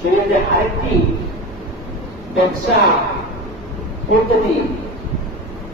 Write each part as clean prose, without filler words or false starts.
শরীয়তে আরেকটি ব্যবসা পদ্ধতি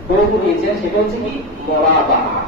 প্রয়োজন দিয়েছেন, সেটা হচ্ছে কি মুরাবাহা।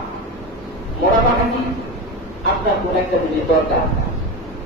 মুরাবাহা কি? আপনার কোন একটা জিনিস দরকার,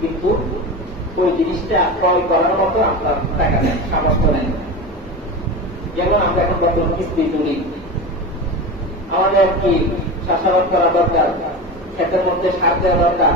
কিন্তু ওই জিনিসটা ক্রয় করার মতো আপনার টাকা নেই, সামর্থ্য নেই। যেমন আমরা এখন বর্তমান কিস্তি তুলি, আমাদের কি চাষাবাদ করা দরকার, ক্ষেতের মধ্যে সার দেওয়া দরকার,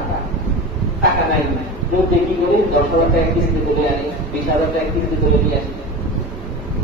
টাকা নাই। রোদে কি করি, 10,000 টাকা কিস্তি তুলে আনি, 20,000 টাকা কিস্তি তুলে নিয়ে আসি।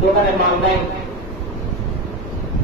দোকানে মাল নাই,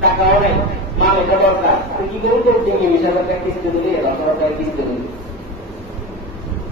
টাকাও নাই, মাল এটা দরকার, কি করি? তো 20,000 টাকা কিস্তি তুলি, 10,000 টাকা কিস্তি তুলি।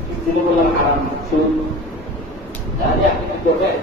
কিস্তি বললাম হারাম, সুদ। তাহলে আপনি কি করবেন?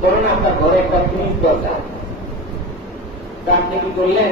ধরুন আপনার ঘরে একটা ফ্রিজ দরকার, তা আপনি কি করলেন?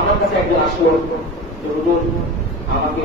আমার কাছে একজন আসলো, হুজুর আমাকে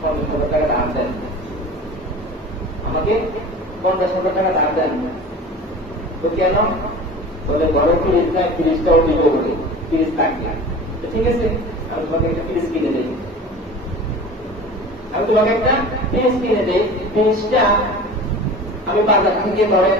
50,000 টাকা ধার দেন, আমাকে 50,000 টাকা ধার দেন। তো কেন? বলে ঘরের ফ্রিজ নাই, ফ্রিজটাও দিব বলে, ফ্রিজ থাকবে। ঠিক আছে, আমি তোমাকে একটা ফ্রিজ কিনে দেই, আমি তোমাকে একটা ফ্রিজ কিনে দেই। ফ্রিজটা আমি বাজার থেকে ধরে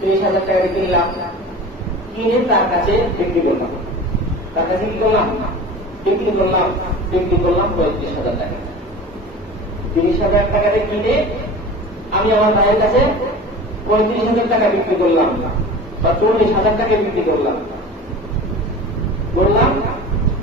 30,000 টাকা কিনলাম, কিনে তার কাছে বিক্রি করলাম। তার কাছে কি করলাম? বিক্রি করলাম 35,000 টাকা। 30,000 টাকাতে কিনে আমি আমার ভাইয়ের কাছে 35,000 টাকা বিক্রি করলাম, বা 40,000 টাকা বিক্রি করলাম।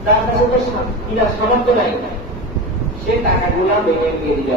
তার কাছে তো কিনার সামর্থ্য নাই, সে টাকাগুলা ভেঙে দিয়ে দিল।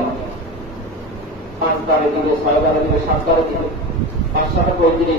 5 বারে দিলে, 6 বারে দিলে, 7 বারে দিলে, 500 বই দিলে,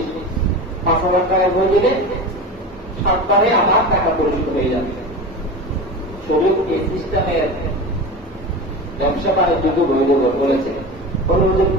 5,000 টাকায় বই দিলে 7 বারে আমার টাকা পরিশোধ হয়ে যাবে। শরীর এই সিস্টেমের ব্যবসা বাণিজ্যকে বৈধ বলেছে।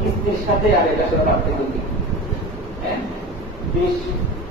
কিস্তির সাথে আর এটার সাথে পার্থক্য কি? হ্যাঁ,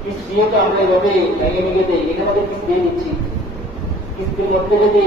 কিস্তিও তো আমরা এভাবে ভেঙে ভেঙে দিই, এটার মধ্যে কিস্তি দিয়ে দিচ্ছি। কিস্তির মধ্যে যদি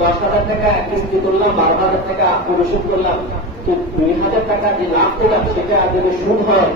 10,000 টাকা কিস্তি করলাম, 12,000 টাকা পরিশোধ করলাম, তো 2,000 টাকা যে লাভ পেলাম সেটা যদি সুদ হয়,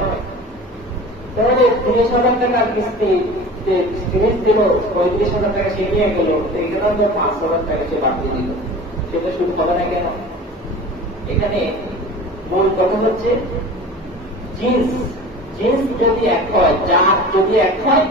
তাহলে 30,000 টাকার কিস্তি যে ফিনিশ দিল, 35,000 টাকা সে নিয়ে গেল, এখানে তো 5,000 টাকা সে বাড়তি দিল, সেটা সুদ হবে না কেন? এখানে মূল কথা হচ্ছে জিন্স যদি এক হয়, জাত যদি এক হয়,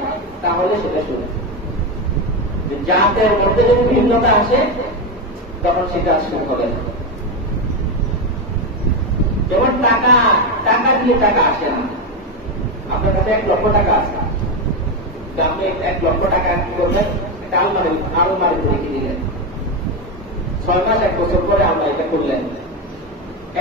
তাহলে সেটা সুদ। জাতের মধ্যে যদি ভিন্নতা আসে, তখন সেটা সুদ হবে না। যেমন টাকা দিয়ে টাকা আসে না। আপনার কাছে 1 লক্ষ টাকা আছে, আপনি 1 লক্ষ টাকা কি করবেন? একটা আলমারিতে রেখে দিলেন, 6 মাস 1 বছর পরে আলমারিটা করলেন,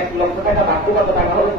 1 লক্ষ টাকা বাড়তি কত টাকা হবে?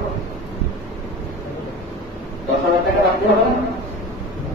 10,000 টাকা বাড়তি হবে না?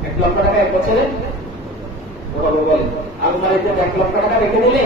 1 লক্ষ টাকা 1 বছরে ওভাবে বলে। আলমারিতে 1 লক্ষ টাকা রেখে দিলে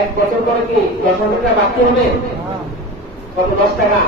1 বছর পরে কি 10,000 টাকা বাড়তি হবে? কত? 10 টাকা?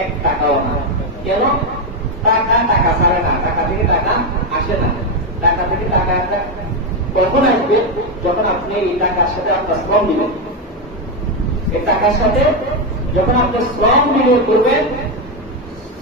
1 টাকাও না। কেন? টাকা ছাড়ে না, টাকা থেকে টাকা আসে না। টাকা থেকে টাকা কখন আসবে? যখন আপনি এই টাকার সাথে আপনার শ্রম দিবেন। এই টাকার সাথে যখন আপনি শ্রম বিনিয়োগ করবেন,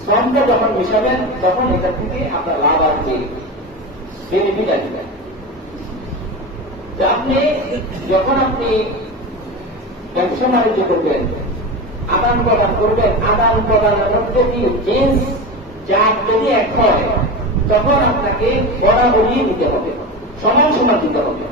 শ্রমটা যখন মিশাবেন, তখন এটা থেকে আপনার লাভ আসবে, বেনিফিট আসবে। যখন আপনি ব্যবসা বাণিজ্য করবেন, আদান প্রদান করবেন, আদান প্রদানের মধ্যে কি জিন্স জাত যদি এক হয়, তখন আপনাকে বরাবরই দিতে হবে, সমান সমান দিতে হবে।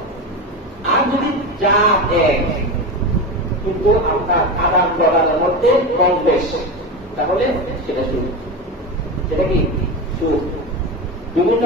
আর যদি জাত এক কিন্তু আপনার আদান প্রদানের মধ্যে কম বেশ, তাহলে সেটা সুদ। সেটা কি সুদ? বিভিন্ন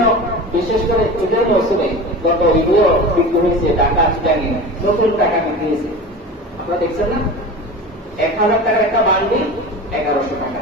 বিশেষ করে ঈদের মৌসুমে গত ঈদেও বিক্রি হয়েছে টাকা চিটাঙে, নতুন টাকা বিক্রি হয়েছে। আপনারা দেখছেন না? 1,000 টাকার একটা বান্ডিল 1100 টাকা,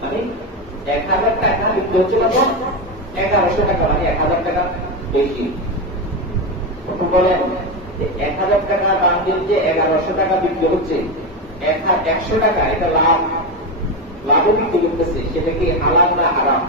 মানে 1,000 টাকা বিক্রি হচ্ছে, কত? 1100 টাকা, মানে 1,000 টাকা বেশি। বলেন 1,000 টাকা বান্ডিল যে 1100 টাকা বিক্রি হচ্ছে, 100 টাকা এটা লাভে বিক্রি করতেছে, সেটা কি হালাল না হারাম?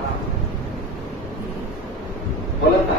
বলেন না।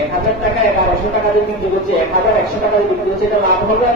1,000 টাকা 1100 টাকা দিয়ে বিক্রি করছে, 1,100 টাকা দিয়ে বিক্রি করছে, এটা লাভ হবে?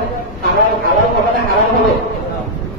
হালাল হবে না হারাম হবে?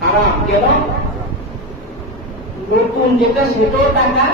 হারাম। কেন? নতুন যেটা সেটাও টাকা,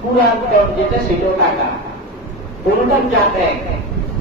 পুরাতন যেটা সেটাও টাকা, কোনটার জাত এক।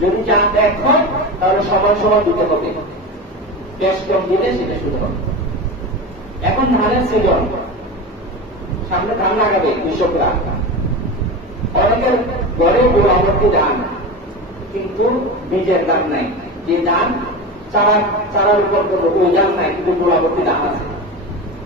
যদি জাত এক হয়, তাহলে সমান সমান দিতে হবে, ক্যাশ কম দিলে সেটা শুরু হবে। এখন ধানের সিজন, সামনে ধান লাগাবে কৃষকরা, অনেকের ঘরে গোলাবর্তী ধান, কিন্তু বীজের দাম নাই। যে ধান চারার উপর ওই ধান নাই, কিন্তু গোলাবর্তী ধান আছে।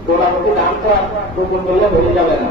গোলাবর্তী ধান তো রোপণ করলে হয়ে যাবে না,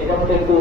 এটা মধ্যে একটু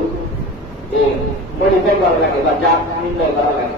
মডিফাই করা লাগে বা জাত নির্ণয় করা লাগে।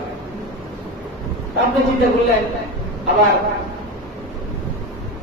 আপনি চিন্তা করলেন আবার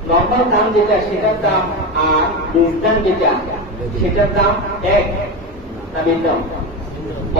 নর্মাল দাম যেটা সেটার দাম আর বীজ দাম যেটা সেটার দাম এক না ভিন্ন,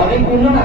অনেক ভিন্ন না।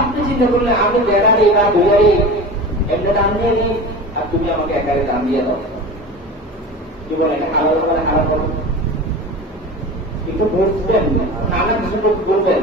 আপনি চিন্তা করলেন আমি দেড়ারি বা দুয়ারি এমনি দাম দিয়ে নিই, আর তুমি আমাকে একারে দাম দিয়ে দাও, কি বলে এটা হারাল মানে হারাল করো, একটু বুঝবেন, নানা কিছু বলবেন।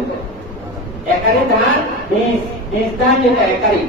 একারে ধান বীজ ধান যেটা একারি,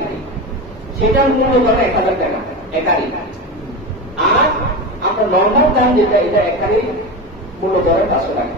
সেটার মূল্য ধরে 1000 টাকা একারি, আর আপনার নর্মাল দাম যেটা এটা একারি মূল্য ধরে 500 টাকা।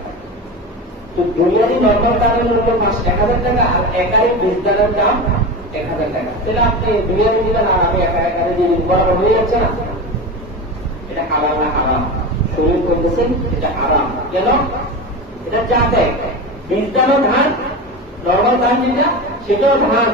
তো দুনিয়ারি নর্মাল দামের মূল্য 1000 টাকা, আর একারি বীজ ধানের দাম 1000 টাকা। তাহলে আপনি দুনিয়ারি দিলেন আর আমি একারে দিয়ে বরাবর হয়ে যাচ্ছে না? এটা হারাম না হারাম? শরীর করতেছেন এটা হারাম। কেন? এটা জাত এক, বীজ ধানও ধান, নর্মাল ধান যেটা সেটাও ধান,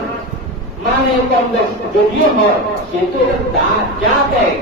মানে কম বেশ যদিও হয়, সেহেতু এটা জাত এক,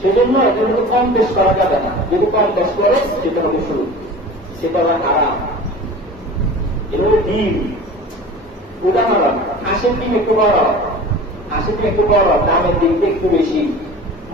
সেজন্য এটা কিন্তু কম বেশ করা যাবে না। যদি কম বেশ করে সেটা হবে শুরু, সেটা হবে হারাম। এভাবে ডিম, উদাহরণ হাঁসের ডিম একটু বড়, হাঁসের ডিম একটু বড়, দামের দিক দিয়ে একটু বেশি,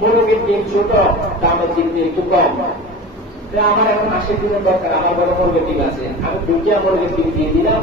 মুরগির ডিম ছোট, দামের দিক দিয়ে একটু কম। আমার এখন হাঁসের ডিমের দরকার, আমার বড় মুরগির ডিম আছে, আমি 2টা মুরগির ডিম দিয়ে দিলাম,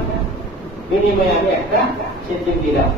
বিনিময়ে আমি একটা ডিম দিলাম।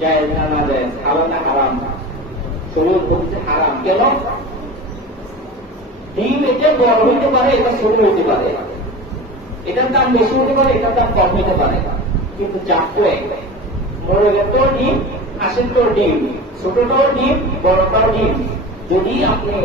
জায়েজ না না জায়েজ? হারাম না হারাম? শরীর বলছে হারাম। কেন? ডিম এটা বড় হইতে পারে, এটা ছোট হইতে পারে, এটার দাম বেশি হতে পারে, এটার দাম কম হইতে পারে, কিন্তু জাত তো এক। মুরগের তো ডিম, হাঁসের তো ডিম, ছোটটাও ডিম, বড়টাও ডিম। যদি আপনি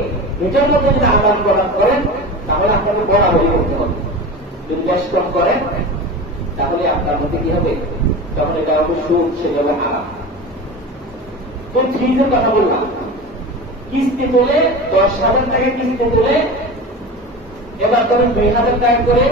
নিজের মধ্যে যদি আদান প্রদান করেন, তাহলে আপনাকে বরাবরই করতে হবে। যদি গ্যাস কম করেন, তাহলে আপনার মধ্যে কি হবে? তখন এটা হবে সুদ, সেটা হবে হারাম। তো ফ্রিজের কথা বললাম, কিস্তি তুলে 10,000 টাকা কিস্তি তুলে, এবার ধরেন 2,000 টাকা করে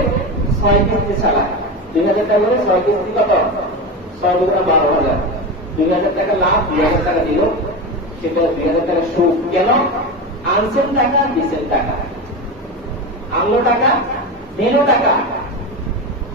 6 কিস্তি চালায়, 2,000 টাকা করে 6 কিস্তি কত? 6 দুগুণা 12,000, 2,000 টাকা লাভ, 2,000 টাকা দিল, সেটা 2,000 টাকা সুদ। কেন? আনছেন টাকা, দিচ্ছেন টাকা, আনলো টাকা, দিল টাকা,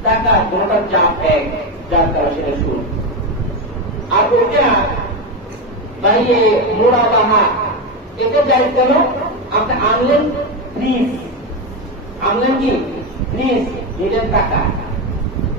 টাকা দুটার জাত এক, যার দ্বারা সেটা সুদ। আর ওইটা বাইরে মোড়া বাহা, এটা যাই কেন? আপনি আনলেন ফ্রিজ, আনলেন কি ফ্রিজ, দিলেন টাকা,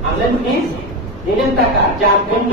আনলেন ফ্রিজ, দিলেন টাকা, যার মূল্য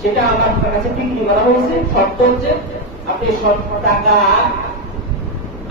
সেটা আমার কাছে বিক্রি করা হয়েছে। শর্ত হচ্ছে আপনি সব টাকা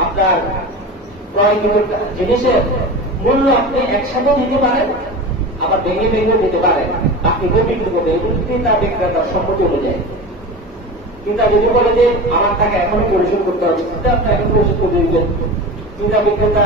আপনার ক্রয়কৃত জিনিসের মূল্য আপনি একসাথে দিতে পারেন, আবার ভেঙে ভেঙে দিতে পারেন, আপনি বিক্রি করতে ক্রেতা বিক্রেতার সম্মতি অনুযায়ী। ক্রেতা যদি বলে যে আমার টাকা এখনো পরিশোধ করতে হবে, আপনি এখন পরিশোধ করে দিবেন। ক্রেতা বিক্রেতা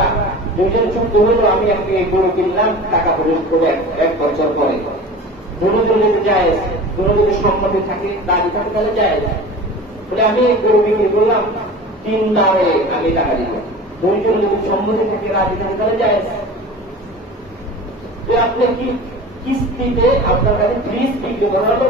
দুইজন চুক্ত হইল, আমি আজকে এই গরু কিনলাম, টাকা পরিশোধ করে 1 বছর পরে। দুজন যদি যায়, দুজন যদি সম্মতি থাকে, রাজি থাকে, তাহলে যায়। বলে আমি এই গরু বিক্রি করলাম, 3 বারে আমি টাকা দিব। দুইজন যদি সম্মতি থাকে, রাজি থাকে, তাহলে যায়। আপনি কি কিস্তিতে আপনার কাছে ফ্রিজ বিক্রি করা হলো,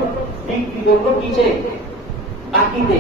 বিক্রি করলো কিসে? বাকিতে।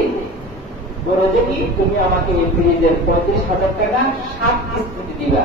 বলো যে কি তুমি আমাকে এই ফ্রিজের 35,000 টাকা 7 কিস্তিতে দিবা,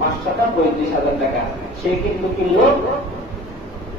5 টাকা 35,000 টাকা। সে কিন্তু কিনলো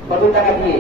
কত টাকা দিয়ে?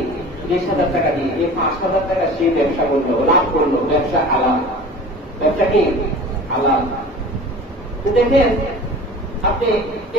20,000 টাকা দিয়ে। এই 5,000 টাকা সে ব্যবসা করলো, লাভ করলো, ব্যবসা হালাল। ব্যবসা কি হালাল? তো দেখেন আপনি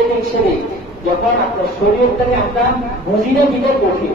এদিক সেদিক, যখন আপনার শরীরটাকে আমরা বুঝি না, যেটা কঠিন।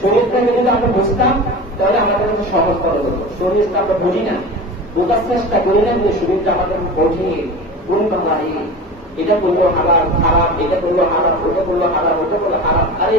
শরীরটাকে যদি আমরা বুঝতাম, তাহলে আমাদের কাছে সহজ করা হতো। শরীরটা আমরা বুঝি না, বোঝার চেষ্টা করি না যে শরীরটা আমাদের কঠিন, গুণবাহী, এটা করলো হারাম হারাম, এটা করলো হারাম, ওটা করলো হারাম, ওটা করলো হারাম। আরে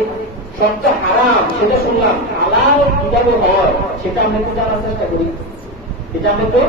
সবটা হারাম সেটা শুনলাম, হালাল কিভাবে হয় সেটা আমরা একটু জানার চেষ্টা করি। এটা আমরা একটু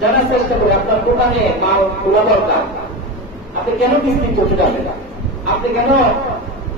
জানার চেষ্টা করি। আপনার দোকানে মাল খোলা দরকার, আপনি কেন কিস্তি করতে যাবেন? আপনি কেন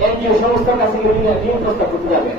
এনজিও সংস্থার কাছে ঋণ প্রস্তাব করতে যাবেন?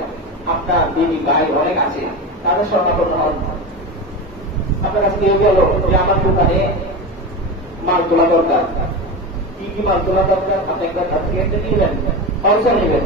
আপনার দিদি ভাই অনেক আছে, তাদের শরণাপন্ন হন। আপনার কাছে কেউ গেল যে আমার দোকানে মাল তোলা দরকার। কি কি মাল তোলা দরকার? আপনি একবার তার থেকে একটা নিবেন, খরচা নেবেন,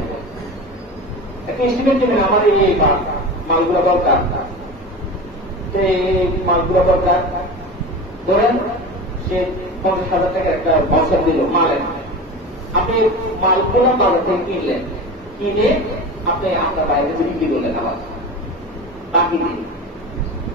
একটা এস্টিমেট নেবেন, আমার এই মালগুলো দরকার, এই মালগুলো দরকার। ধরেন সে 50,000 টাকার একটা বছর দিল মালের, আপনি মালগুলো বাজার থেকে কিনলেন, কিনে আপনি আপনার বাইরে বিক্রি করলেন আবার বাকি দিন।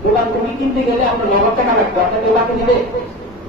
দোকান তুমি কিনতে গেলে আপনার 9,000 টাকা রাখবে, আপনাকে বাকি দিবে,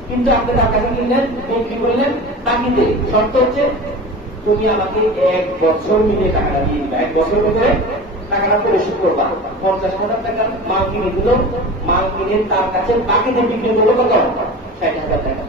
কিন্তু আপনি তার কাছে কিনলেন, বিক্রি করলেন বাকিতে। শর্ত হচ্ছে তুমি আমাকে 1 বছর মিলে টাকাটা দিয়ে দিবে, 1 বছর ভিতরে টাকাটা পরিশোধ করবা। 50,000 টাকার মাল কিনে দিল, মাল কিনে তার কাছে বাকিতে বিক্রি করলো কত? 60,000 টাকা।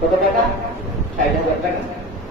কত টাকা? 60,000 টাকা।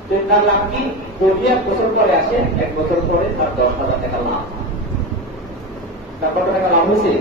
তো তার লাভ কি? যদি 1 বছর পরে আসে, 1 বছর পরে তার 10,000 টাকা লাভ। তার কত টাকা লাভ হয়েছে?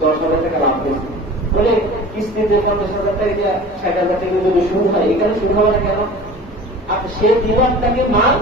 10,000 টাকা লাভ হয়েছে। বলে কিস্তিতে 50,000 টাকা 60,000 টাকা যদি সুদ হয়, এখানে সুদ হবে না কেন? সে দিল আপনাকে মাল,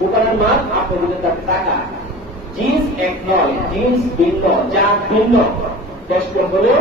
দোকানের মাল, আপনি দিলেন তার টাকা। জিনিস এক নয়, জিনিস ভিন্ন, যা ভিন্ন দেশ হলেও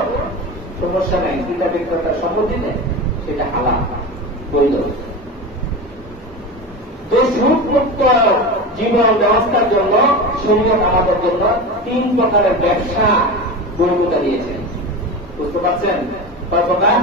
সমস্যা নাই, ক্রেতা বিক্রেতার সম্মতিতে সেটা হালাল বৈধ। তো সুদমুক্ত জীবন ব্যবস্থার জন্য শরীয়ত আমাদের জন্য 3 প্রকারের ব্যবসা বৈধতা দিয়েছেন। বুঝতে পারছেন? কয় প্রকার?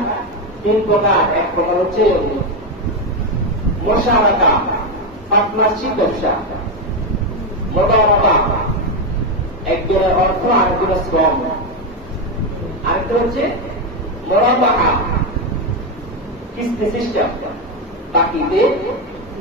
3 প্রকার। এক প্রকার হচ্ছে মুশারাকা, পার্টনারশিপ ব্যবসা। মুদারাবা, একজনের অর্থ আরেকজনের শ্রম। আরেকটা হচ্ছে মুরাবাহা, কিস্তি সিস্টেম। বাকিতে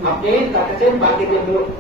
আপনি তার কাছে বাকিতে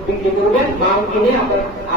বিক্রি করবেন, মাল কিনে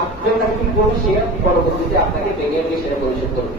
আপনার কাছে বিক্রি করবেন, সে পরবর্তীতে আপনাকে ভেঙে ভেঙে সেটা পরিশোধ করবে।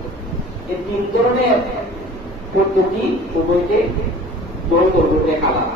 এই 3 ধরনের পদ্ধতি উভয়কে বৈধ, হালাল।